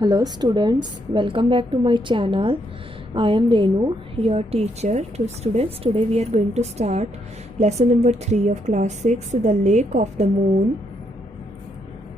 Hello students, welcome back to my channel. I am Renu, your teacher. To students, today we are going to start lesson number 3 of class 6, The Lake of the Moon.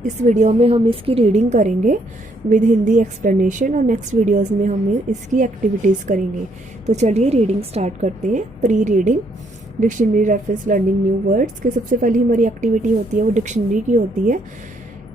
इस video में हम इसकी reading करेंगे with Hindi explanation और next videos में हम इसकी activities करेंगे। तो चलिए रीडिंग स्टार्ट करते हैं। Pre reading, dictionary reference, learning new words के सबसे पहली हमारी एक्टिविटी होती है वो डिक्शनरी की होती है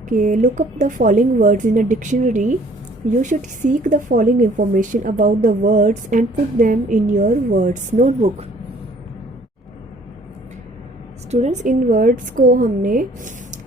कि look up the following words in a dictionary. You should seek the following information about the words and put them in your words notebook. Students, in words को हमने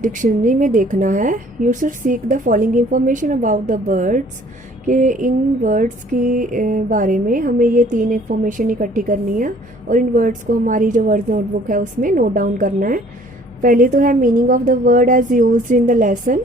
डिक्शनरी में देखना है। You should seek the following information about the words कि इन words की बारे में हमें ये 3 इंफॉर्मेशन इकट्ठी करनी है और इन वर्ड्स को हमारी जो वर्ड्स नोटबुक है उसमें नोट डाउन करना है। पहले तो है meaning of the word as used in the lesson,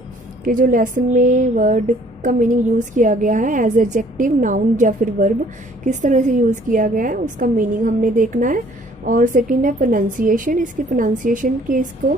कि जो लेसन में वर्ड का मीनिंग यूज़ किया गया है एज एडजेक्टिव, नाउन या फिर वर्ब, किस तरह से यूज़ किया गया है उसका मीनिंग हमने देखना है। और सेकंड है प्रोनाउंसिएशन, इसकी प्रोनाउंसिएशन के इसको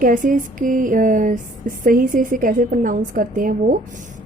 कैसे इसकी सही से इसे कैसे प्रोनाउंस करते हैं वो।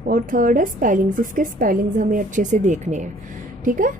और थर्ड है स्पेलिंग्स, इसके स्पेलिंग्स हमें अच्छे से देखने हैं। ठीक है,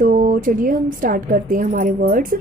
तो चलिए हम स्टार्ट करते हैं हमारे वर्ड्स।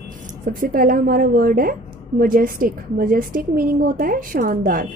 सबसे पहला हमारा वर्ड है मजेस्टिक। मजेस्टिक मीनिंग होता है शानदार,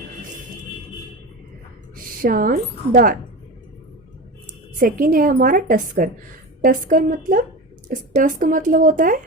शानदार। सेकंड है हमारा टस्कर। टस्कर मतलब टस्क मतलब होता है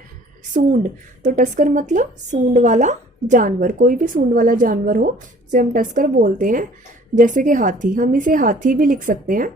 सूंड, तो टस्कर मतलब सूंड वाला जानवर। कोई भी सूंड वाला जानवर हो उसे हम टस्कर बोलते हैं। जैसे कि हाथी, हम इसे हाथी भी लिख सकते हैं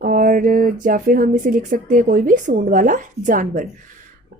और या फिर हम इसे लिख सकते हैं कोई भी सूंड वाला जानवर।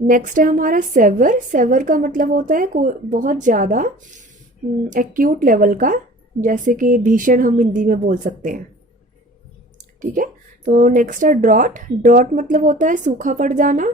नेक्स्ट है हमारा सेवर। सेवर का मतलब होता है बहुत ज़्यादा एक्यूट लेवल का, जैसे कि भीषण हम हिंदी में बोल सकते हैं। ठीक है, तो नेक्स्ट है ड्रॉट। ड्रॉट मतलब होता है सूखा पड़ जाना,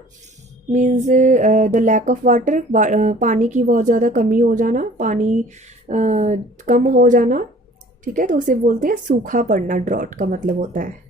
means the lack of water, पानी की बहुत ज़्यादा कमी हो जाना, पानी कम हो जाना। ठीक है, तो उसे बोलते हैं सूखा पड़ना। ड्रॉट का मतलब होता है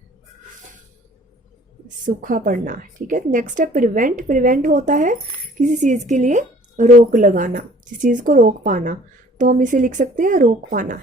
सूखा पड़ना। ठीक है, नेक्स्ट है प्रिवेंट। प्रिवेंट होता है किसी चीज़ के लिए रोक लगाना, किसी चीज़ को रोक पाना, तो हम इसे लिख सकते हैं रोक पाना।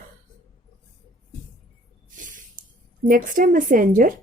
नेक्स्ट है मैसेंजर।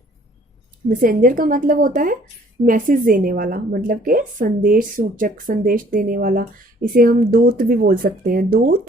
मैसेंजर का मतलब होता है मैसेज देने वाला, मतलब कि संदेश सूचक, संदेश देने वाला। इसे हम दूत भी बोल सकते हैं, दूत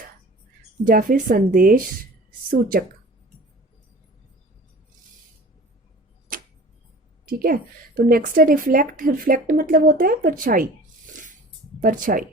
या फिर संदेश सूचक। ठीक है, तो नेक्स्ट है रिफ्लेक्ट। रिफ्लेक्ट मतलब होता है परछाई, परछाई।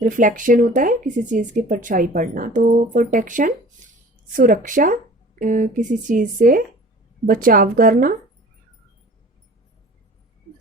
रिफ्लेक्शन होता है किसी चीज़ की परछाई पड़ना। तो प्रोटेक्शन, सुरक्षा, किसी चीज़ से बचाव करना,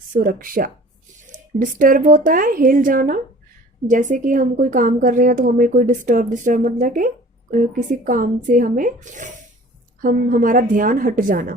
सुरक्षा। डिस्टर्ब होता है हिल जाना, जैसे कि हम कोई काम कर रहे हैं तो हमें कोई डिस्टर्ब मतलब कि किसी काम से हमारा ध्यान हट जाना,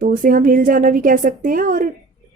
तो उसे हम हिल जाना भी कह सकते हैं और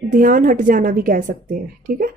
ध्यान हट जाना भी कह सकते हैं। ठीक है,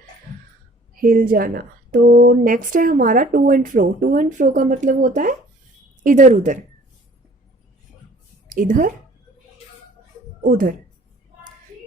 हिल जाना। तो नेक्स्ट है हमारा to and fro. To and fro का मतलब होता है इधर उधर, इधर उधर।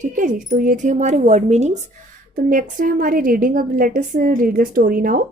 ठीक है जी, तो ये थे हमारे वर्ड मीनिंग्स। तो नेक्स्ट है हमारी रीडिंग। अब let us read the story now.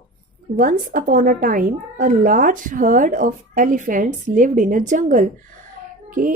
Once upon a time a large herd of elephants lived in a jungle. कि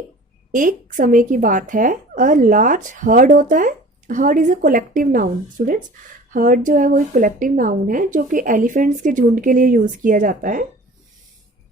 एक समय की बात है, अ लार्ज हर्ड होता है, heard is a collective noun. Students, heard जो है वो एक कलेक्टिव नाउन है जो कि एलिफेंट्स के झुंड के लिए यूज़ किया जाता है।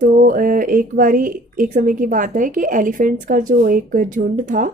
तो एक समय की बात है कि एलिफेंट्स का जो एक झुंड था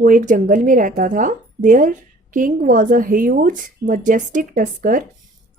वो एक जंगल में रहता था। There king was a huge majestic tusker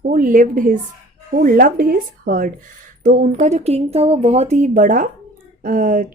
who loved his heard. तो उनका जो किंग था वो बहुत ही बड़ा,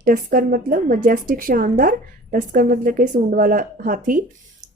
टस्कर मतलब मजेस्टिक शानदार, टस्कर मतलब कि सूंड वाला हाथी,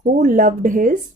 हु लव्ड हिज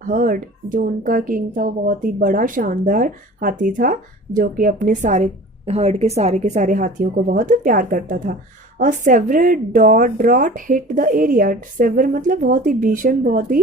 हर्ड, जो उनका किंग था वो बहुत ही बड़ा शानदार हाथी था जो कि अपने सारे हर्ड के सारे हाथियों को बहुत प्यार करता था। और severe drought hit the area. Severe मतलब बहुत ही भीषण, बहुत ही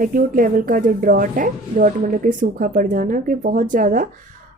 एक्यूट लेवल का जो ड्रॉट है, ड्रॉट मतलब कि सूखा पड़ जाना, कि बहुत ज़्यादा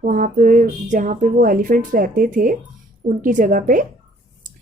वहाँ पे जहाँ पे वो एलिफेंट्स रहते थे उनकी जगह पे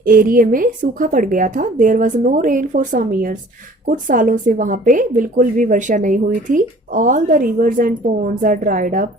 एरिया में सूखा पड़ गया था। There was no rain for some years. कुछ सालों से वहाँ पे बिल्कुल भी वर्षा नहीं हुई थी। All the rivers and ponds are dried up.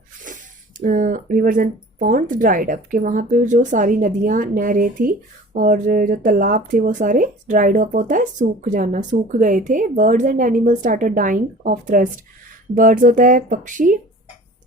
Rivers and ponds dried up, कि वहाँ पे जो सारी नदियाँ नहरें थी और जो तालाब थे वो सारे ड्राइड अप होता है सूख जाना, सूख गए थे। Birds and animals started dying of thirst. Birds होता है पक्षी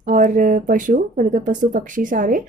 और पशु, मतलब पशु पक्षी सारे,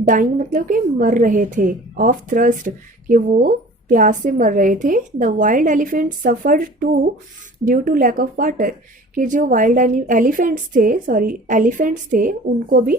डाइंग मतलब कि मर रहे थे, ऑफ थ्रस्ट कि वो प्यास से मर रहे थे। The wild elephant suffered too due to lack of water, कि जो वाइल्ड एलिफेंट्स थे उनको भी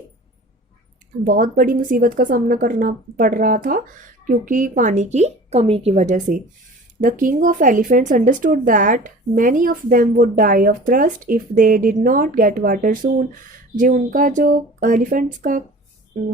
बहुत बड़ी मुसीबत का सामना करना पड़ रहा था क्योंकि पानी की कमी की वजह से। The king of elephants understood that many of them would die of thirst if they did not get water soon. जो उनका जो एलिफेंट्स का,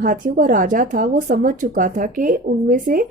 हाथियों का राजा था, वो समझ चुका था कि उनमें से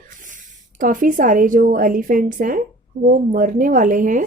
काफ़ी सारे जो एलिफेंट्स हैं वो मरने वाले हैं,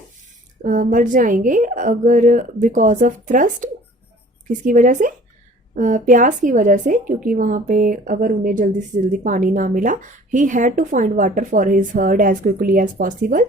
मर जाएंगे अगर बिकॉज ऑफ थ्रस्ट, किसकी वजह से, प्यास की वजह से, क्योंकि वहाँ पे अगर उन्हें जल्दी से जल्दी पानी ना मिला। He had to find water for his herd as quickly as possible,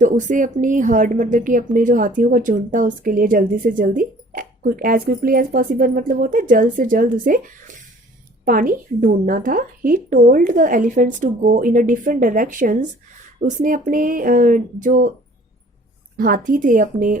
तो उसे अपनी हर्ड मतलब कि अपने जो हाथियों का झुंड था उसके लिए जल्दी से जल्दी, एज क्विकली एज पॉसिबल मतलब होता है जल्द से जल्द उसे पानी ढूंढना था। He told the elephants to go in a different directions, उसने अपने जो हाथी थे अपने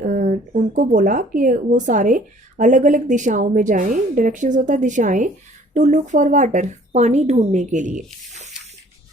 उनको बोला कि वो सारे अलग अलग दिशाओं में जाएं, डायरेक्शंस होता है दिशाएं, टू लुक फॉर वाटर, पानी ढूंढने के लिए।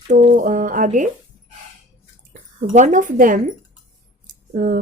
तो आगे, one of them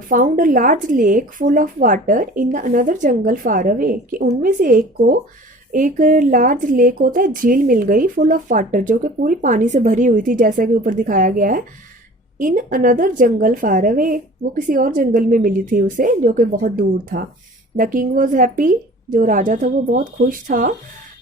found a large lake full of water in the another jungle far away, कि उनमें से एक को एक लार्ज लेक होता है झील मिल गई, फुल ऑफ वाटर, जो कि पूरी पानी से भरी हुई थी जैसा कि ऊपर दिखाया गया है। In another jungle far away, वो किसी और जंगल में मिली थी उसे जो कि बहुत दूर था। द किंग वॉज हैप्पी, जो राजा था वो बहुत खुश था।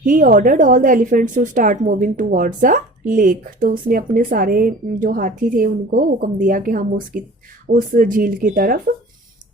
He ordered all the elephants to start moving towards the lake, तो उसने अपने सारे जो हाथी थे उनको हुक्म दिया कि हम उस झील की तरफ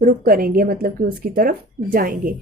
रुक करेंगे, मतलब कि उसकी तरफ जाएंगे।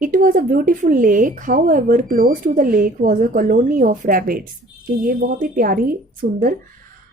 It was a beautiful lake, however close to the lake was a colony of rabbits, कि ये बहुत ही प्यारी सुंदर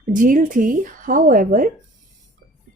झील थी। However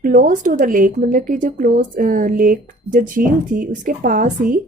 close to the lake मतलब कि जो क्लोज लेक जो झील थी उसके पास ही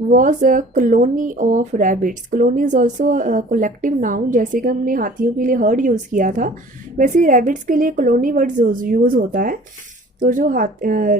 was a colony of rabbits. Colony is also collective noun, जैसे कि हमने हाथियों के लिए हर्ड यूज़ किया था वैसे ही रैबिट्स के लिए कॉलोनी वर्ड यूज़ होता है। तो जो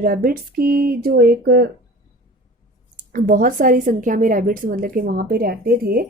रैबिट्स की जो एक बहुत सारी संख्या में रैबिट्स मतलब कि वहाँ पे रहते थे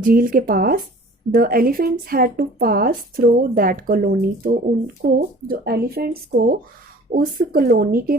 झील के पास। The elephants had to pass through that colony, तो उनको जो एलिफेंट्स को उस कॉलोनी के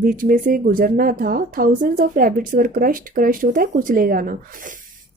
बीच में से गुजरना था। Thousands of rabbits were crushed होता है कुचले जाना,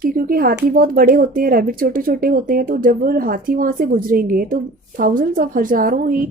क्योंकि हाथी बहुत बड़े होते हैं, रैबिट छोटे छोटे होते हैं, तो जब हाथी वहाँ से गुजरेंगे तो थाउजेंड्स ऑफ हज़ारों ही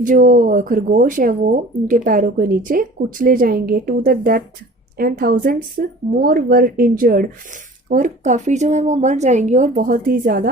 जो खरगोश है वो उनके पैरों के नीचे कुचले जाएंगे to the death, and thousands more were injured, और काफ़ी जो है वो मर जाएंगे और बहुत ही ज़्यादा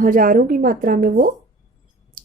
हज़ारों की मात्रा में वो,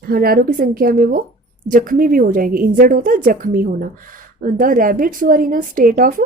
हज़ारों की संख्या में वो जख्मी भी हो जाएंगे। इंजर्ड होता है जख्मी होना। The rabbits were in a state of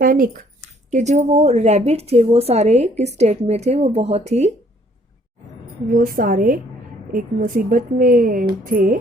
panic, कि जो वो रैबिट थे वो सारे किस स्टेट में थे, वो बहुत ही, वो सारे एक मुसीबत में थे।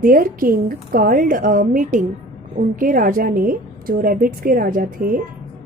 There king called a meeting, उनके राजा ने, जो रैबिट्स के राजा थे,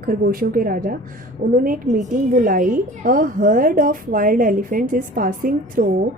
खरगोशों के राजा, उन्होंने एक मीटिंग बुलाई। A herd of wild elephants is passing through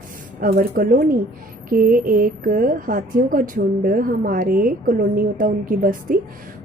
our colony, के एक हाथियों का झुंड हमारे कॉलोनी होता उनकी बस्ती,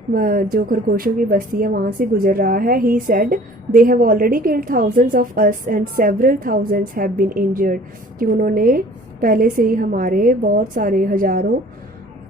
जो खरगोशों की बस्ती है वहाँ से गुजर रहा है। He said they have already killed thousands of us and several thousands have been injured, कि उन्होंने पहले से ही हमारे बहुत सारे हज़ारों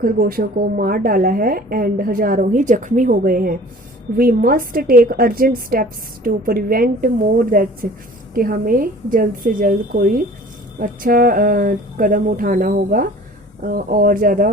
खरगोशों को मार डाला है एंड हज़ारों ही जख्मी हो गए हैं। We must take urgent steps to prevent more deaths, कि हमें जल्द से जल्द कोई अच्छा कदम उठाना होगा और ज़्यादा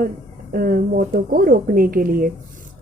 मौतों को रोकने के लिए।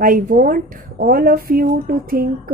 I want all of you to think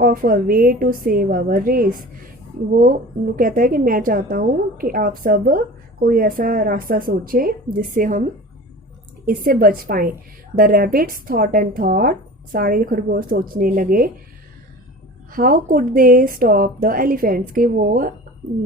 of a way to save our race, वो कहता है कि मैं चाहता हूँ कि आप सब कोई ऐसा रास्ता सोचें जिससे हम इससे बच पाएँ। The rabbits thought and thought, सारे खरगोश सोचने लगे। How could they stop the elephants, के वो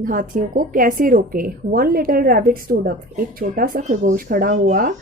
हाथियों को कैसे रोके। One little rabbit stood up, एक छोटा सा खरगोश खड़ा हुआ।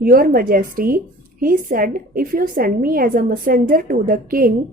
Your majesty, he said, if you send me as a messenger to the king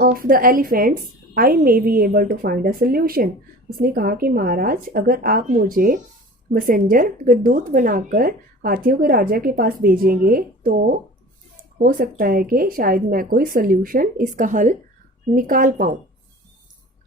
of the elephants I may be able to find a solution. उसने कहा कि महाराज अगर आप मुझे मैसेंजर दूत बनाकर हाथियों के राजा के पास भेजेंगे तो हो सकता है कि शायद मैं कोई सोल्यूशन, इसका हल निकाल पाऊँ।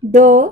The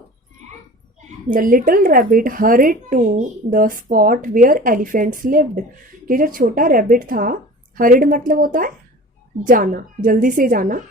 little rabbit hurried to the spot where elephants lived. कि जो छोटा रैबिट था, हरिड मतलब होता है जाना, जल्दी से जाना,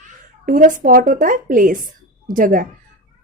टू द स्पॉट होता है प्लेस, जगह,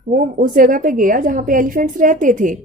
वो उस जगह पे गया जहाँ पे एलिफेंट्स रहते थे।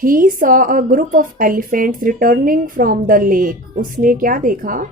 He saw a group of elephants returning from the lake. उसने क्या देखा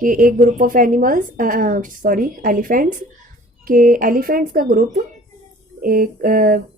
कि एक ग्रुप ऑफ एलिफेंट्स के एलिफेंट्स का ग्रुप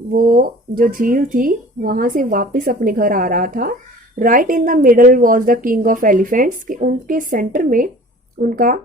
वो जो झील थी वहाँ से वापस अपने घर आ रहा था। Right in the middle was the king of elephants. कि उनके सेंटर में उनका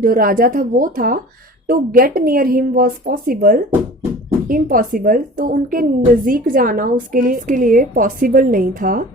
जो राजा था वो था। To get near him was impossible. तो उनके नज़दीक जाना उसके लिए पॉसिबल नहीं था।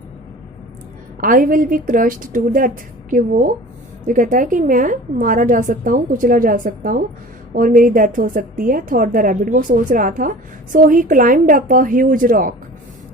I will be crushed to death. कि वो कहता है कि मैं मारा जा सकता हूँ, कुचला जा सकता हूँ और मेरी डेथ हो सकती है। थॉट द रैबिट, वो सोच रहा था। So he climbed up a huge rock.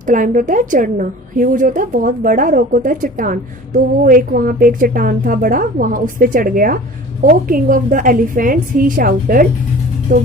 Climbed होता है चढ़ना, ह्यूज होता है बहुत बड़ा, रॉक होता है चट्टान। तो वो वहाँ पे एक चट्टान था बड़ा, वहाँ उस पे चढ़ गया। O king of the elephants he shouted. तो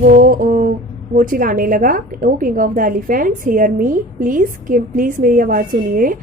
वो चिल्लाने लगा, O king of the elephants hear me please मेरी आवाज़ सुनिए।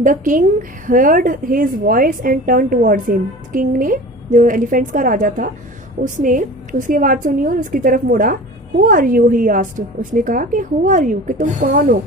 The king heard his voice and turn towards him. King ने, जो एलिफेंट्स का राजा था, उसने उसकी आवाज़ सुनी और उसकी तरफ मुड़ा। Who are you, he asked. उसने कहा कि हु आर यू, कि तुम कौन हो।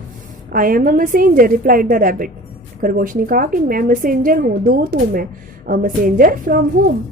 I am a messenger, replied the rabbit. खरगोश ने कहा कि मैं मैसेंजर हूँ, दूत हूँ मैं। A messenger from home.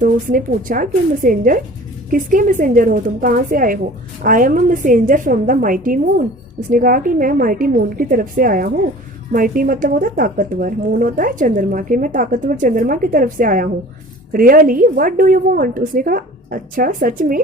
तो उसने पूछा कि मैसेंजर, किसके मैसेंजर हो तुम, कहाँ से आए हो। I am a messenger from the mighty moon. उसने कहा कि मैं माइटी मून की तरफ से आया हूँ। माइटी मतलब होता है ताकतवर, मून होता है चंद्रमा, कि मैं ताकतवर चंद्रमा की तरफ से आया हूँ। Really what do you want. उसने कहा अच्छा सच में,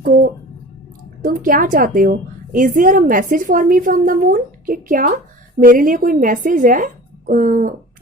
को तुम क्या चाहते हो। Is there a message for me from the moon. कि क्या मेरे लिए कोई मैसेज है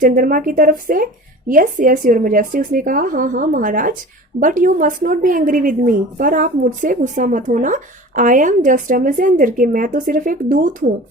चंद्रमा की तरफ से। Yes yes your majesty. उसने कहा हाँ हाँ महाराज, but you must not be angry with me. पर आप मुझसे गुस्सा मत होना। I am just a messenger, कि मैं तो सिर्फ एक दूत हूँ।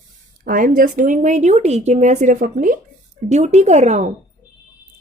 I am just doing my duty, कि मैं सिर्फ अपनी ड्यूटी कर रहा हूँ।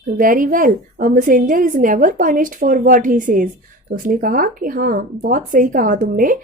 Very well, a messenger is never punished for what he says. तो उसने कहा कि हाँ बहुत सही कहा तुमने।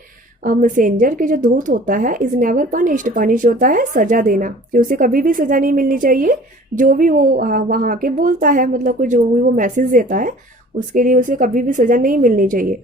मैसेंजर के जो दूत होता है इज नेवर पनिश्ड, पनिश होता है सजा देना, कि उसे कभी भी सजा नहीं मिलनी चाहिए। जो भी वो वहाँ आके बोलता है, मतलब कोई जो भी वो मैसेज देता है उसके लिए उसे कभी भी सजा नहीं मिलनी चाहिए।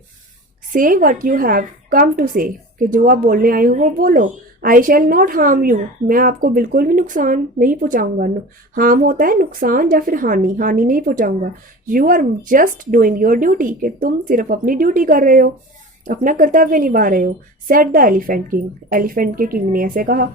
Say what you have come to say, कि जो आप बोलने आए हो वो बोलो। I shall not harm you, मैं आपको बिल्कुल भी नुकसान नहीं पहुंचाऊंगा। हार्म होता है नुकसान या फिर हानि, हानि नहीं पहुंचाऊंगा। You are just doing your duty, कि तुम सिर्फ अपनी ड्यूटी कर रहे हो, अपना कर्तव्य निभा रहे हो। Said the elephant king, elephant के किंग ने ऐसे कहा।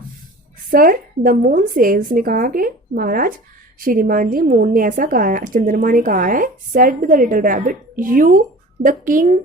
सर द मून से, उसने कहा कि महाराज श्रीमान जी, मून ने ऐसा कहा है, चंद्रमा ने कहा है। Said the little rabbit, you the king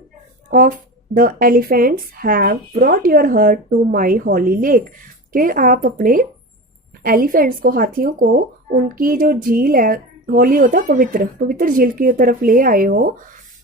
of the elephants have brought your herd to my holy lake. कि आप अपने एलिफेंट्स को, हाथियों को, उनकी जो झील है, होली होता है पवित्र, पवित्र झील की तरफ ले आए हो।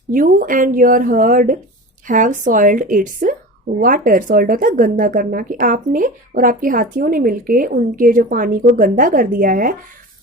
You and your herd have soiled it's water. Soiled होता है गंदा करना, कि आपने और आपके हाथियों ने मिलके उनके जो पानी को गंदा कर दिया है।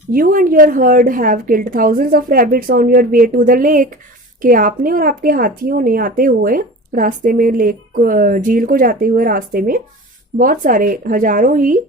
You and your herd have killed thousands of rabbits on your way to the lake. कि आपने और आपके हाथियों ने आते हुए रास्ते में, लेक झील को जाते हुए रास्ते में बहुत सारे हजारों ही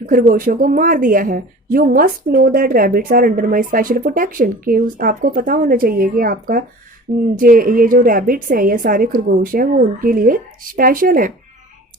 खरगोशों को मार दिया है। You must know that rabbits are under my special protection. कि आपको पता होना चाहिए कि आपका ये जो रैबिट्स हैं, ये सारे खरगोश हैं, वो उनके लिए स्पेशल हैं,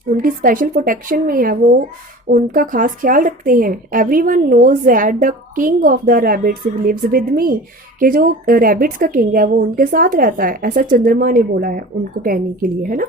उनकी स्पेशल प्रोटेक्शन में है, वो उनका खास ख्याल रखते हैं। Everyone knows that the king of the rabbits lives with me. कि जो रैबिट्स का किंग है वो उनके साथ रहता है, ऐसा चंद्रमा ने बोला है उनको कहने के लिए, है ना।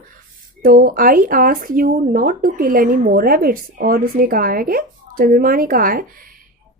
तो I ask you not to kill any more rabbits. और उसने कहा है कि चंद्रमा ने कहा है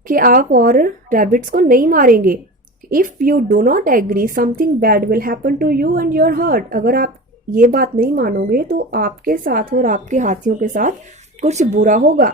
कि आप और रैबिट्स को नहीं मारेंगे। If you do not agree something bad will happen to you and your herd. अगर आप ये बात नहीं मानोगे तो आपके साथ और आपके हाथियों के साथ कुछ बुरा होगा।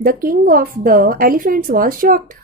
The king of the elephants was shocked.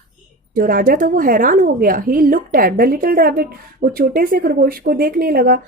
जो राजा था वो हैरान हो गया। He looked at the little rabbit, वो छोटे से खरगोश को देखने लगा।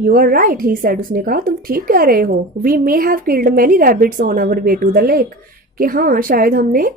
You are right he said, उसने कहा तुम ठीक कह रहे हो। We may have killed many rabbits on our way to the lake, कि हाँ शायद हमने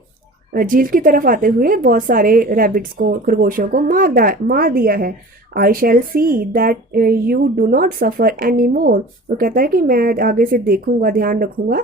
झील की तरफ आते हुए बहुत सारे रैबिट्स को, खरगोशों को मार दिया है। I shall see that you do not suffer any more, वो कहता है कि मैं आगे से देखूंगा, ध्यान रखूंगा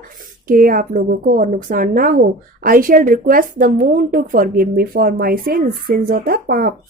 कि आप लोगों को और नुकसान ना हो। I shall request the moon to forgive me for my sins, sins होता है पाप।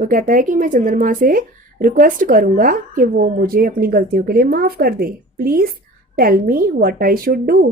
वो कहता है कि मैं चंद्रमा से रिक्वेस्ट करूंगा कि वो मुझे अपनी गलतियों के लिए माफ़ कर दे। Please tell me what I should do,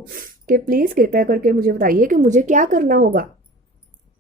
कि प्लीज़ कृपया करके मुझे बताइए कि मुझे क्या करना होगा।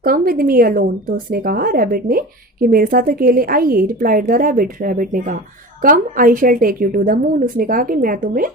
कम विद मी अलोन, तो उसने कहा रैबिट ने कि मेरे साथ अकेले आइए। रिप्लाइड द रैबिट, रैबिट ने कहा come I shall take you to the moon, उसने कहा कि मैं तुम्हें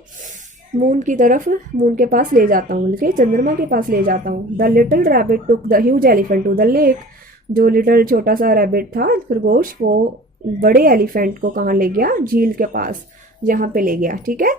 मून की तरफ, मून के पास ले जाता हूँ, बल्कि चंद्रमा के पास ले जाता हूँ। The little rabbit took the huge elephant to the lake, जो लिटिल छोटा सा रैबिट था खरगोश, वो बड़े एलिफेंट को कहाँ ले गया, झील के पास, जहाँ पे ले गया। ठीक है,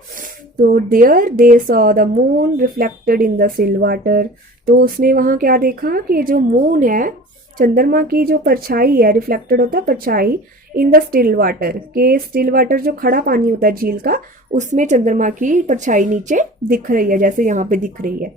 तो there they saw the moon reflected in the still water, तो उसने वहाँ क्या देखा कि जो मून है, चंद्रमा की जो परछाई है, रिफ्लेक्टेड होता है परछाई, इन द स्टिल वाटर, के स्टिल वाटर जो खड़ा पानी होता है झील का, उसमें चंद्रमा की परछाई नीचे दिख रही है, जैसे यहाँ पे दिख रही है।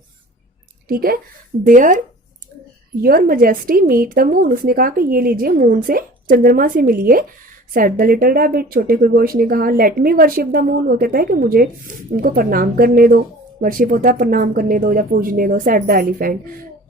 ठीक है, there your majesty meet the moon, उसने कहा कि ये लीजिए मून से, चंद्रमा से मिलिए। सेड द लिटिल रैबिट, छोटे खरगोश ने कहा let me worship the moon, वो कहता है कि मुझे इनको प्रणाम करने दो, वर्शिप होता है प्रणाम करने दो या पूजने दो। Said the elephant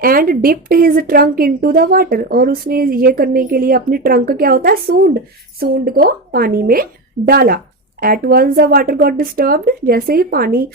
and dipped his trunk into the water, और उसने ये करने के लिए अपनी ट्रंक, क्या होता है सूंड, सूंड को पानी में डाला। At once the water got disturbed, जैसे ही पानी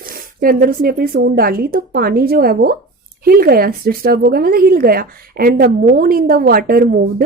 के अंदर उसने अपनी सूंड डाली तो पानी जो है वो हिल गया, डिस्टर्ब हो गया मतलब हिल गया। And the moon in the water moved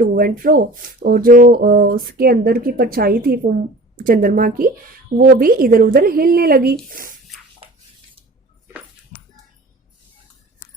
to and fro, और जो उसके अंदर की परछाई थी चंद्रमा की, वो भी इधर उधर हिलने लगी।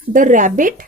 The rabbit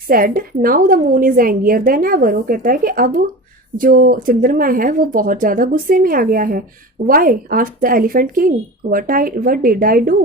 said now the moon is angrier than ever, वो कहता है कि अब जो चंद्रमा है वो बहुत ज्यादा गुस्से में आ गया है। Why asked the elephant king what did I do,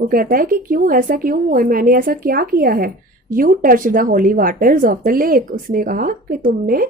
वो कहता है कि क्यों, ऐसा क्यों हुआ, मैंने ऐसा क्या किया है। You touch the Holi waters of the lake, उसने कहा कि तुमने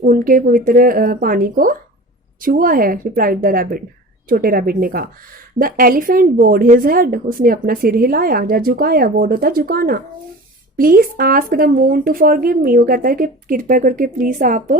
उनके पवित्र पानी को छुआ है। रिप्लाइड द रैबिट, छोटे रैबिट ने कहा। The elephant bowed his head, उसने अपना सिर हिलाया या झुकाया, बोर्ड होता झुकाना। Please ask the moon to forgive me, वो कहता है कि कृपया करके प्लीज आप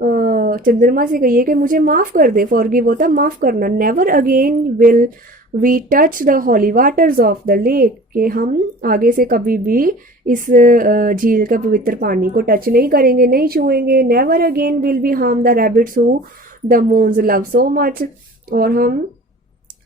चंद्रमा से कहिए कि मुझे माफ कर दे। फॉरगिव होता है माफ करना। Never again will we touch the holy waters of the lake, कि हम आगे से कभी भी इस झील के पवित्र पानी को टच नहीं करेंगे, नहीं छुएंगे। Never again will be harm the rabbits who the moon's love so much, और हम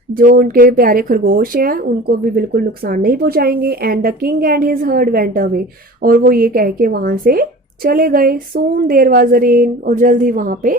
जो उनके प्यारे खरगोश हैं उनको भी बिल्कुल नुकसान नहीं पहुंचाएंगे। And the king and his heard went away, और वो ये कह के वहां से चले गए। सून देयर वाज अ रेन, और जल्द ही वहां पे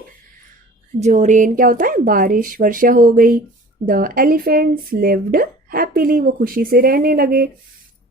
जो रेन क्या होता है, बारिश, वर्षा हो गई। द एलिफेंट्स लिव्ड हैप्पीली, वो खुशी से रहने लगे।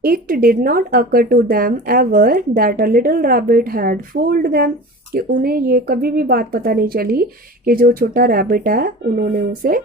It did not occur to them ever that a little rabbit had fooled them, कि उन्हें ये कभी भी बात पता नहीं चली कि जो छोटा रैबिट है उन्होंने उसे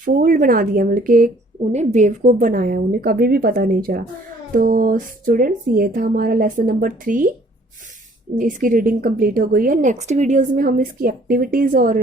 फूल्ड बना दिया, मतलब कि उन्हें बेवकूफ़ बनाया, उन्हें कभी भी पता नहीं चला। तो स्टूडेंट्स ये था हमारा लेसन नंबर 3, इसकी रीडिंग कंप्लीट हो गई है। नेक्स्ट वीडियोस में हम इसकी एक्टिविटीज़ और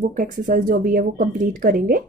बुक एक्सरसाइज जो भी है वो कंप्लीट करेंगे।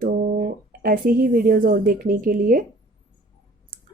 तो ऐसी ही वीडियोस और देखने के लिए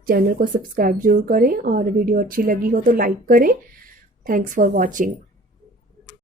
चैनल को सब्सक्राइब जरूर करें, और वीडियो अच्छी लगी हो तो लाइक करें। Thanks for watching.